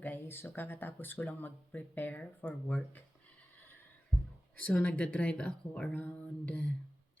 Guys, so kakatapos ko lang mag-prepare for work. So nagda-drive ako around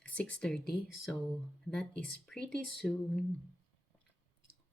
6:30. So that is pretty soon.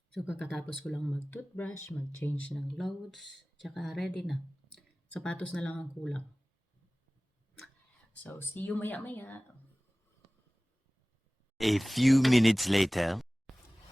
So kakatapos ko lang mag-toothbrush, mag-change ng loads, tsaka ready na. Sapatos na lang ang kulang. So see you maya-maya. A few minutes later.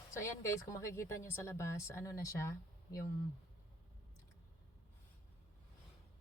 So ayan guys, kung makikita nyo sa labas, ano na siya, yung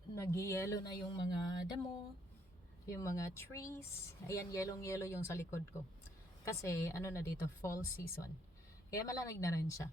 nag-yellow na yung mga damo, yung mga trees. Ayan, yellow yung sa likod ko. Kasi ano na dito, fall season. Kaya malamig na rin siya.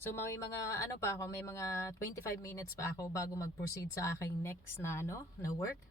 So may mga ano pa ako, may mga 25 minutes pa ako bago mag-proceed sa aking next na na work.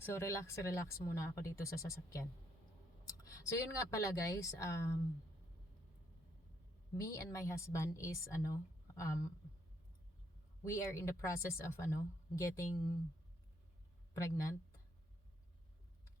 So relax muna ako dito sa sasakyan. So yun nga pala guys, me and my husband is we are in the process of getting pregnant.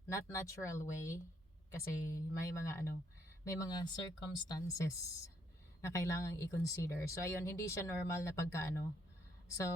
Not natural way kasi may mga circumstances na kailangang i-consider. So ayun, hindi siya normal na pagkaano. So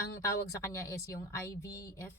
ang tawag sa kanya is yung IVF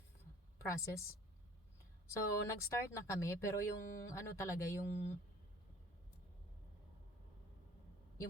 process. So nag-start na kami, pero yung talaga yung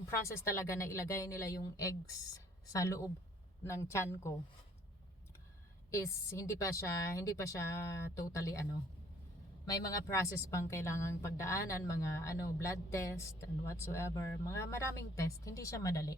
process talaga na ilagay nila yung eggs sa loob ng tiyan ko is hindi pa siya totally may mga process pang kailangang pagdaanan, mga blood test and whatsoever, mga maraming test, hindi siya madali.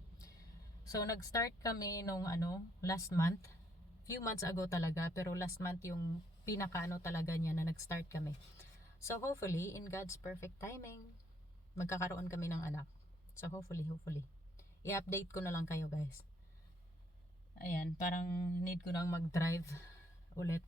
So nag-start kami nung last month, few months ago talaga, pero last month yung pinaka talaga niya na nag-start kami. So hopefully in God's perfect timing magkakaroon kami ng anak. So hopefully i-update ko na lang kayo guys. Ayan, parang need ko nang mag-drive ulit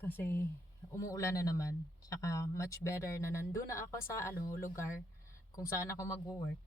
kasi umuulan na naman. Saka much better na nandun na ako sa lugar kung saan ako mag-work,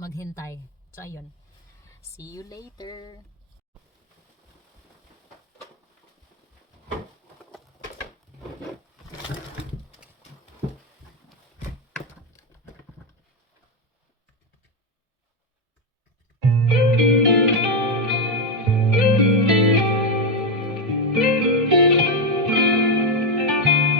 maghintay. So ayun, see you later.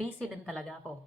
Busy din talaga ako.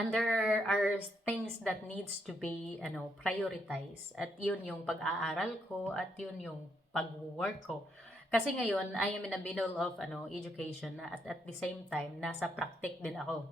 And there are things that needs to be prioritized. At yun yung pag-aaral ko at yun yung pag-work ko. Kasi ngayon, I am in the middle of education at the same time, nasa practic din ako.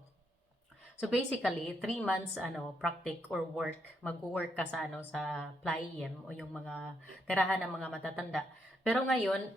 So basically, 3 months practic or work, mag-work ka sa sa PLAIEM o yung mga tirahan ng mga matatanda. Pero ngayon,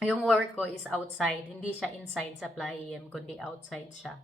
yung work ko is outside, hindi siya inside sa PLAIEM, kundi outside siya.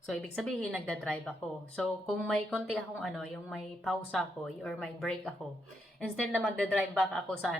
So, ibig sabihin, nagda-drive ako. So, kung may konti akong yung may pausa ako or may break ako, instead na magda-drive back ako sa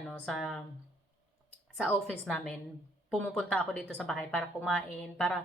sa office namin, pumupunta ako dito sa bahay para kumain, para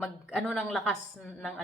mag ng lakas ng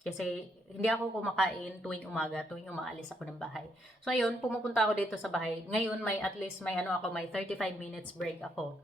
kasi hindi ako kumakain tuwing umaga, tuwing umaalis ako ng bahay. So ayun, pumupunta ako dito sa bahay. Ngayon may at least may may 35 minutes break ako.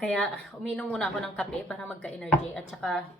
Kaya uminom muna ako ng kape para magka-energy at saka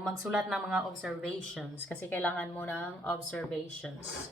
magsulat ng mga observations kasi kailangan mo ng observations.